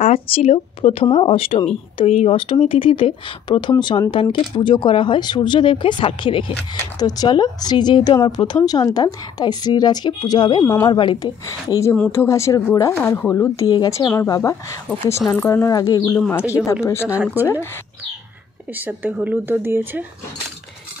আজ ছিল প্রথমা অষ্টমী। তো এই অষ্টমী তিথিতে প্রথম সন্তানকে পুজো করা হয় সূর্যদেবকে সাক্ষী রেখে। তো চলো, শ্রী যেহেতু আমার প্রথম সন্তান, তাই শ্রীর আজকে পুজো হবে মামার বাড়িতে। এই যে মুঠো ঘাসের গোড়া আর হলুদ দিয়ে গেছে আমার বাবা, ওকে স্নান করানোর আগে এগুলো মাখিয়ে তারপরে স্নান করে, এর সাথে হলুদও দিয়েছে।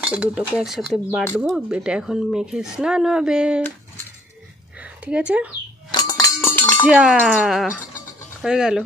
তো দুটোকে একসাথে বাটবো, বেটে এখন মেখে স্নান হবে। ঠিক আছে, যা হয়ে গেল।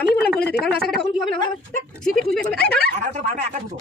আমি বললাম চলে যেতে, কারণ রাস্তাঘাটে কখন কি হবে না হবে, সিট খুঁজবে করবে। 11টা 12টা একটা দুটো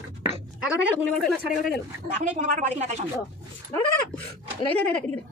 11টা গেল, 11টা না 11:30 গেল, এখন এই 15টা বাজে কিনা তাই শুনছো। দাঁড়া দাঁড়া দাঁড়া এদিকে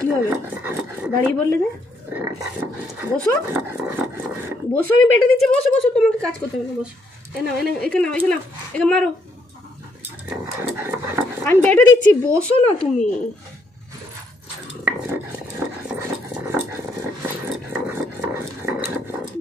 কি হবে, দাঁড়িয়ে বললে যে বসো বসো, আমি বেটে দিচ্ছি, বসো বসো, তোমাকে কাজ করতে হবে না, বসো। এখানে একে মারো, আমি বেটে দিচ্ছি, বসো না তুমি।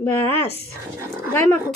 ব্যাস, গায়ে মাখো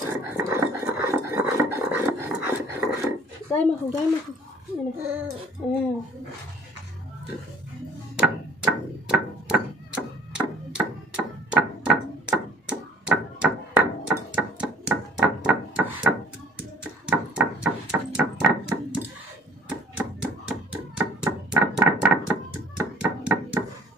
গায়ে মাখো গায়ে মাখো।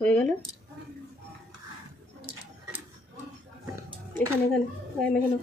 হয়ে গেল, এখানে গায়ে মেখে নাও।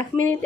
এক মিনিট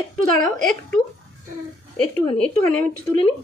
একটু দাঁড়াও, একটুখানি আমি একটু তুলে নিই।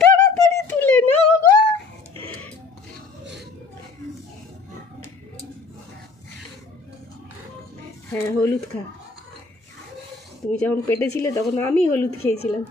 তাড়াতাড়ি তুলে নাও গো। হ্যাঁ, হলুদ খা, তুমি যখন পেটে ছিলে তখন আমি হলুদ খেয়েছিলাম।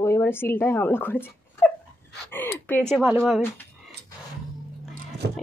ও এবারে সিলটায় হামলা করেছে, পেয়েছে ভালোভাবে।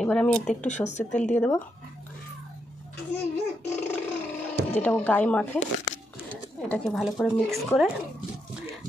এবার আমি এতে একটু সর্ষের তেল দিয়ে দেবো, যেটা ও গায়ে মাখে। এটাকে ভালো করে মিক্স করে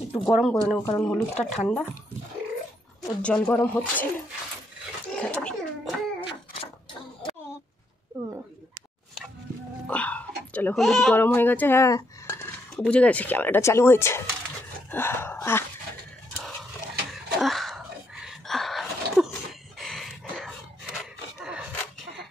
একটু গরম করে নেবো, কারণ হলুদটা ঠান্ডা, ওর জল গরম হচ্ছে। চলো, হলুদ গরম হয়ে গেছে। হ্যাঁ, বুঝে গেছে, ক্যামেরাটা চালু হয়েছে।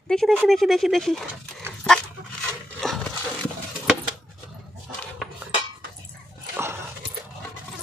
দেখি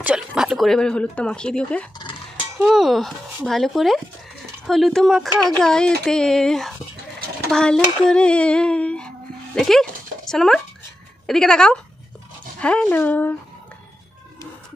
চলো, ভালো করে এবার হলুদটা মাখিয়ে দিই ওকে। ভালো করে হলুদ মাখা গায়েতে, ভালো করে। দেখি সোনামা, এদিকে দেখাও। হ্যালো,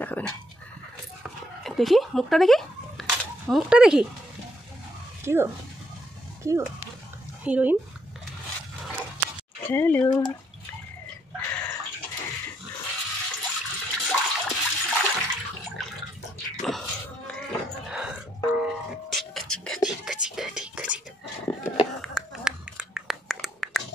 দেখাবে না, দেখি মুখটা দেখি। কি গো হিরোইন। হ্যালো,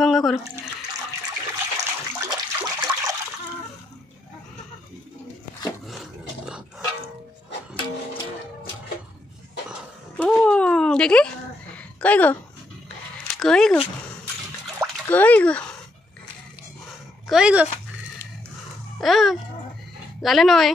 গঙ্গা করো। দেখি কই গো গালে নয়,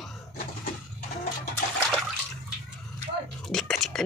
ধিক্কা চিক্কা।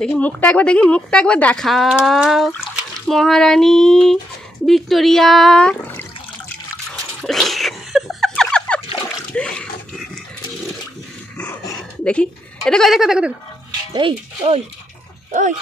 দেখি মুখটা একবার দেখাও, মহারানী ভিক্টোরিয়া। দেখি দেখো দেখো দেখো দেখো এই ওই ওই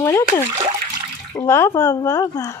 মজা তো। বাহ বাহ বাহ বাহ।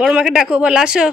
বড় মাকে ডাকো, বল আসো।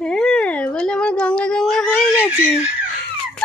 হ্যাঁ বলে আমার গঙ্গা গঙ্গা হয়ে গেছে,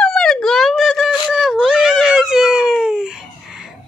আমার গঙ্গা গঙ্গা হয়ে গেছে।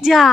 যা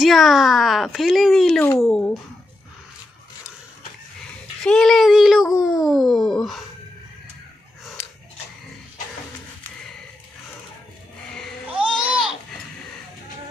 যা ফেলে দিল, ফেলে দিল গো।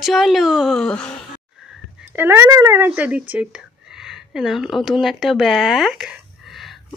চলো না না না না তো দিচ্ছে, এই তো না নতুন একটা ব্যাগ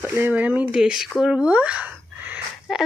বলে এবার আমি ড্রেস করব,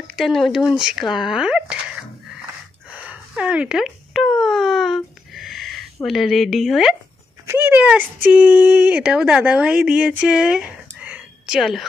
একটা নতুন স্কার্ট আর এটা টপ বলে রেডি হয়ে ফিরে আসছি। এটাও দাদাভাই দিয়েছে। চলো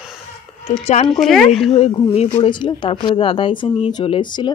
তো চান করে রেডি হয়ে ঘুমিয়ে পড়েছিল, তারপরে দাদা এসে নিয়ে চলে এসেছিল।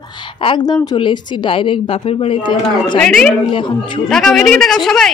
একদম চলে এসেছি ডাইরেক্ট বাপের বাড়িতে। মিলে এখন সবাই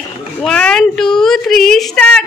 1 2 3 স্টার্ট।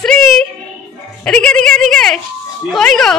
শ্রী এদিকে এদিকে এদিকে কই গো,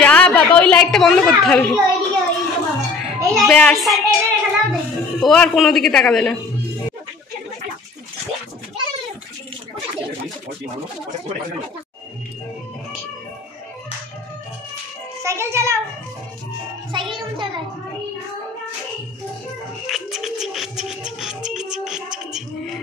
যা বাবা ওই লাইটটা বন্ধ করতে হবে। ব্যাস ও আর কোনো দিকে তাকাবে না। साइकिल चलाओ, साइकिल कौन चलाए?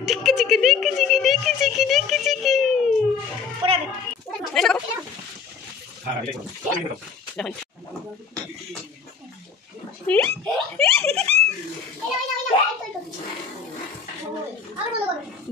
टिक टिक टिक टिक टिक टिक टिक टिक पूरा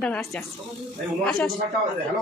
দাঁড়া আসছে আসছে হ্যালো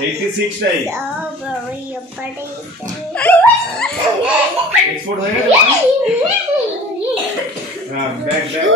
86 টাই এক্সপোর্ট হয়ে গেছে। হ্যাঁ ব্যাগ ব্যাগ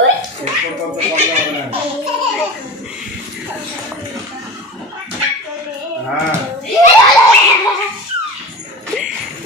এক্সপোর্ট করতে কম হবে না। হ্যাঁ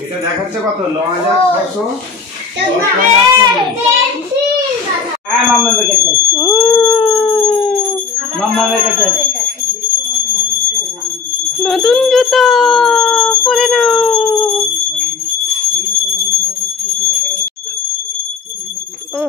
এটা দেখাচ্ছে কত 9600। মাম্মা বেকেছে মাম্মা বেকেছে নতুন জুতো পরে নাও। ও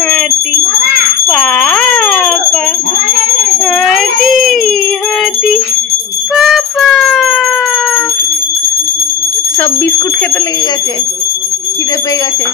হাতি পাপা, হাতি হাতি পাপা। সব বিস্কুট খেতে লেগে গেছে, খিদে পেয়ে গেছে।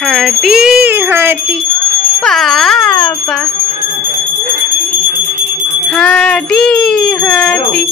হাতি হাতি পাপা, হাতি হাতি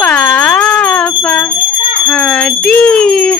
পাপা, হাতি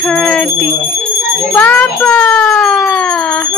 হাতি পাপা।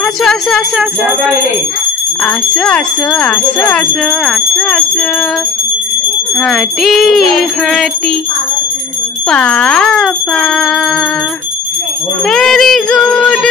আসো আসো আসো আসো আসো আসো আসো আসো আসো আসো। হাতি হাতি পাপা। ভেরি গুড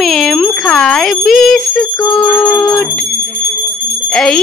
মেম খায় বিস্কুট। এই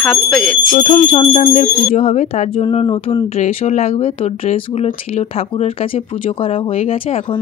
হাঁপে গেছি। প্রথম সন্তানদের পুজো হবে, তার জন্য নতুন ড্রেসও লাগবে। তো ড্রেসগুলো ছিল ঠাকুরের কাছে, পুজো করা হয়ে গেছে, এখন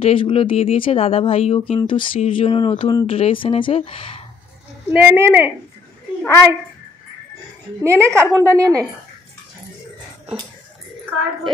ড্রেসগুলো দিয়ে দিয়েছে। দাদা ভাইও কিন্তু শ্রীর জন্য নতুন ড্রেস এনেছে। নে নে নে আয় নিয়ে নে, কার্টুনটা নিয়ে নে।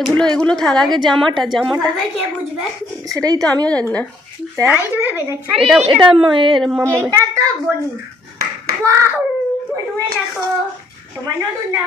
এগুলো এগুলো থাক, আগে জামাটা জামাটা সেটাই তো আমিও জানি না। দেখ এটা এটা মায়ের মামা, এটা তো বন্ধু। ওয়াও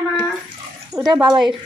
জামা ওটা বাবাইয়ের।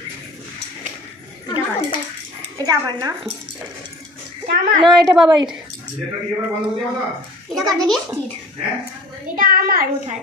এটা আমার না, না এটা বাবাইয়ের। এটা কাটে গিফট। এটা আমার কোথায়?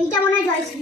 এইটা মনে হয় জয়শ্রী।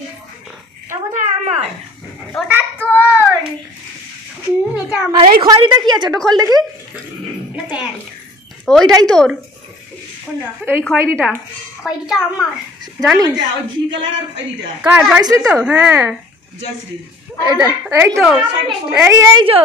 এটা কোথায় আমার? ওটা তোর। এটা আমার। আর এই খয়েরিটা কি আছে? ওটা খোল দেখি। এটা প্যান্ট। ওইটাই তোর। কোনটা? এই খয়েরিটা খয়েরিটা আমার। জানি ওই ঘি কালার আর খয়েরিটা কার? জয়শ্রী তো? হ্যাঁ জয়শ্রী এটা এই তো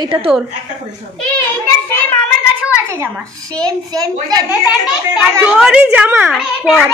এইটা তোর। একটা করে সব এইটা সেম আমার কাছেও আছে জামা। সেম তোরই জামা পর।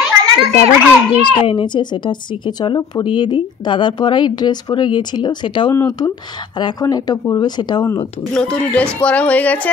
দাদা যে ড্রেসটা এনেছে সেটা স্ত্রীকে চলো পরিয়ে দিই। দাদার পরাই ড্রেস পরে গেছিল, সেটাও নতুন, আর এখন একটা পরবে সেটাও নতুন। নতুন ড্রেস পরা হয়ে গেছে,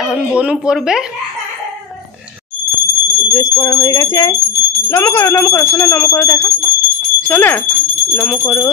এখন বনু পরবে। ড্রেস পরা হয়ে গেছে। নম করো সোনা, নম করো, দেখা সোনা, নম করো,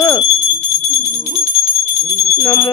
নম।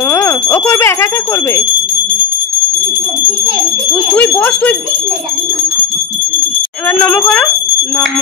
ও করবে, একা একা করবে। তুই বস, তুই এবার নম করো, নম।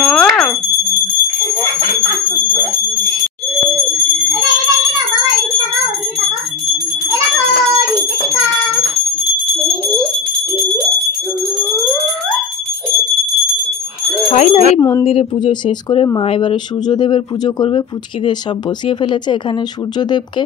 ফাইনালি মন্দিরে পুজো শেষ করে মা এবারে সূর্যদেবের পুজো করবে। পুচকিদের সব বসিয়ে ফেলেছে এখানে, সূর্যদেবকে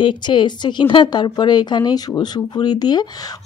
দেখছে এসছে কিনা, তারপরে এখানেই সুপুরি দিয়ে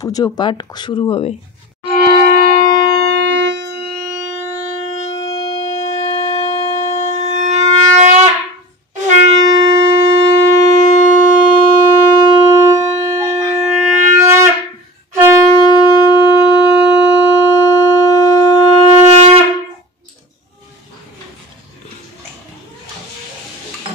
পুজো পাঠ শুরু হবে।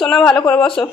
সোনা ভালো করে বসো।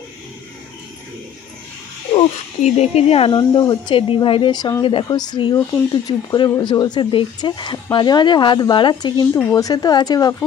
উফ কি দেখে যে আনন্দ হচ্ছে দিভাইদের সঙ্গে। দেখো শ্রীও কিন্তু চুপ করে বসে বসে দেখছে, মাঝে মাঝে হাত বাড়াচ্ছে, কিন্তু বসে তো আছে বাপু।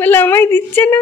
বলে আমায় দিচ্ছে না।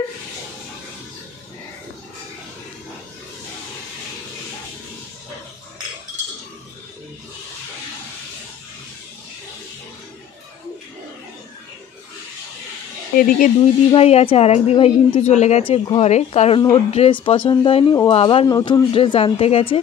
এদিকে দুই দিভাই আছে, আর এক দিভাই কিন্তু চলে গেছে ঘরে, কারণ ওর ড্রেস পছন্দ হয়নি, ও আবার নতুন ড্রেস আনতে গেছে।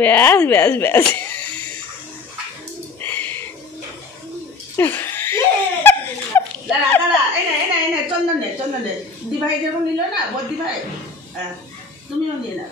ব্যাস ব্যাস ব্যাস দাদা এনে চন্দন নে দিভাই যেরকম নিল না বড় দিভাই, তুমিও নিয়ে না,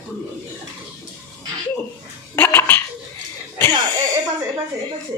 এপাশে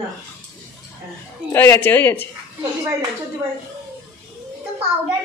না হয়ে গেছে চোদ্দি ভাই তো পাউডার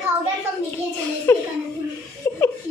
সব মিলিয়ে চলে এসেছে এখানে,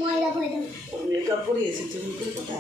ময়লা ফয়লা মেকআপ করে এসেছে মুখের কথা।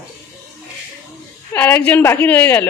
আর একজন বাকি রয়ে গেল।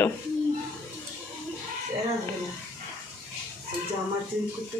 জামা চেঞ্জ করতে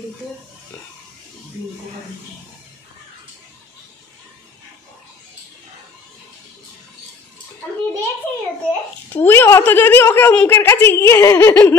তুই অত যদি ওকে মুখের কাছে গিয়ে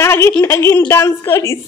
নাগিন ডান্স করিস।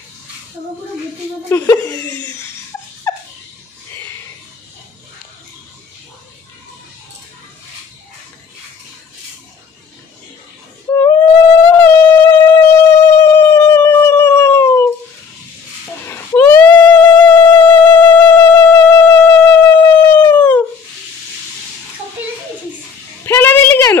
ফেলে দিলি কেন?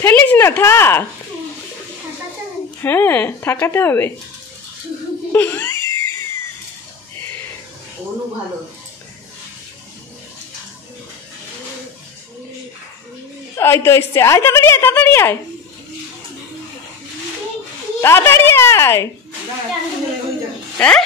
ফেলিস না, থাক। হ্যাঁ থাকাতে হবে। অনু ভালো ওই তো এসছে, আয় তাড়াতাড়ি আয় তাড়াতাড়ি আয়। হ্যাঁ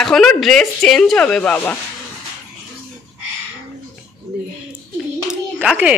এখনো ড্রেস চেঞ্জ হবে বাবা। কাকে?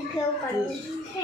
উঠেও পারো।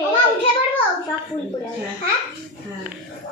মামা উঠে পড়বো সব ফুল পড়ে আছে। হ্যাঁ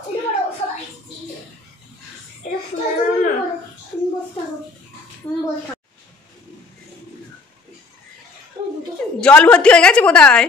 উঠে পড়ো সবাই। এটা ফুল না তুমি বসতে হবে। তুমি বসতে হবে। জল ভর্তি হয়ে গেছে বোধহয়।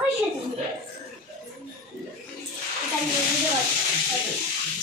ওই সেটা এটা নিয়ে যাও।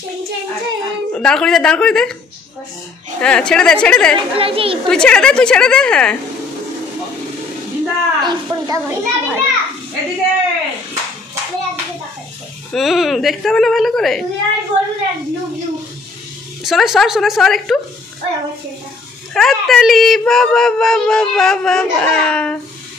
চেন চেন চেন দাঁড় করে দে, দাঁড় করে দে। হ্যাঁ ছেড়ে দে, ছেড়ে দে, তুই ছেড়ে দে, তুই ছেড়ে দে। হ্যাঁ দিদা এই ফোনটা ভালো। এদিকে মেরা দিকে তাকাচ্ছে। দেখতে হবে না ভালো করে। তুমি আর বলবো না ব্লু ব্লু। শোনা সর, শোনা সর একটু। ওই আমার ছেলেটা হাততালি, বাবা বাবা বাবা বাবা,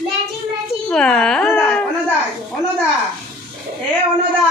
ম্যাচিং ম্যাচিং। বাহ। অনদা অনদা এ অনদা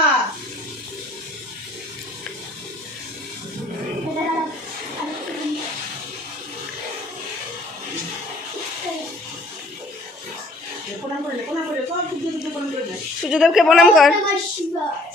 প্রণাম করে সব কিছু প্রণাম করে সূর্যদেবকে প্রণাম কর।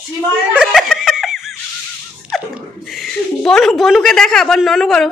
শিবায় বনুকে দেখা, বল ননু করো।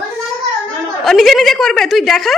ও নিজে নিজে করবে, তুই দেখা।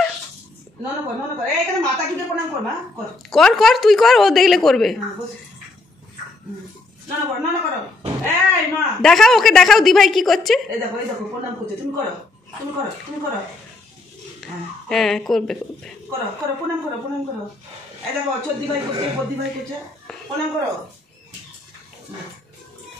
নন কর এখানে মাথা টিপে প্রণাম কর না কর কর কর, তুই কর, ও দেখলে করবে। বস নন করো এই মা দেখাও, ওকে দেখাও দি ভাই কি করছে। এই দেখো প্রণাম করছে তুমি করো হ্যাঁ করবে করবে। করো প্রণাম করো এই দেখো চদ্দি ভাই করছে বদ্দি ভাই করছে প্রণাম করো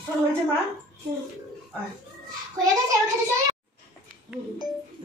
তোর হয়েছে মা হয়ে গেছে এবার খেতে চলে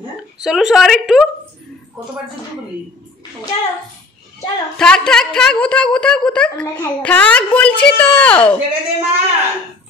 হ্যাঁ চলো সর একটু। কতবার জিজ্ঞেস বলি চলো চলো থাক থাক থাক, ও থাক, ও থাক, ও থাক, আমরা খেলবো। থাক বলছি তো। ছেড়ে দে মা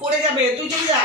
পড়ে যাবে তুই চলে যা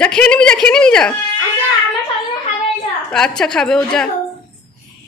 যা খেয়ে নিবি, যা খেয়ে নিবি, যা। আচ্ছা আমার সঙ্গে খাবে যাও। আচ্ছা খাবে ও, যা।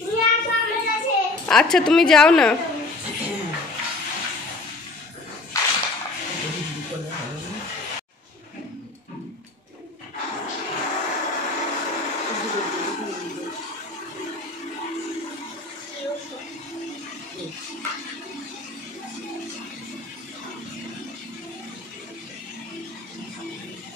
তুমি আসো আমার কাছে। আচ্ছা তুমি যাও না।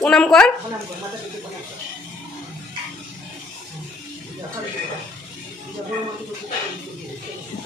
প্রণাম কর।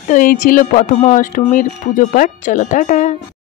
তো এই ছিল প্রথমা অষ্টমীর পুজো পাঠ। চলো টাটা।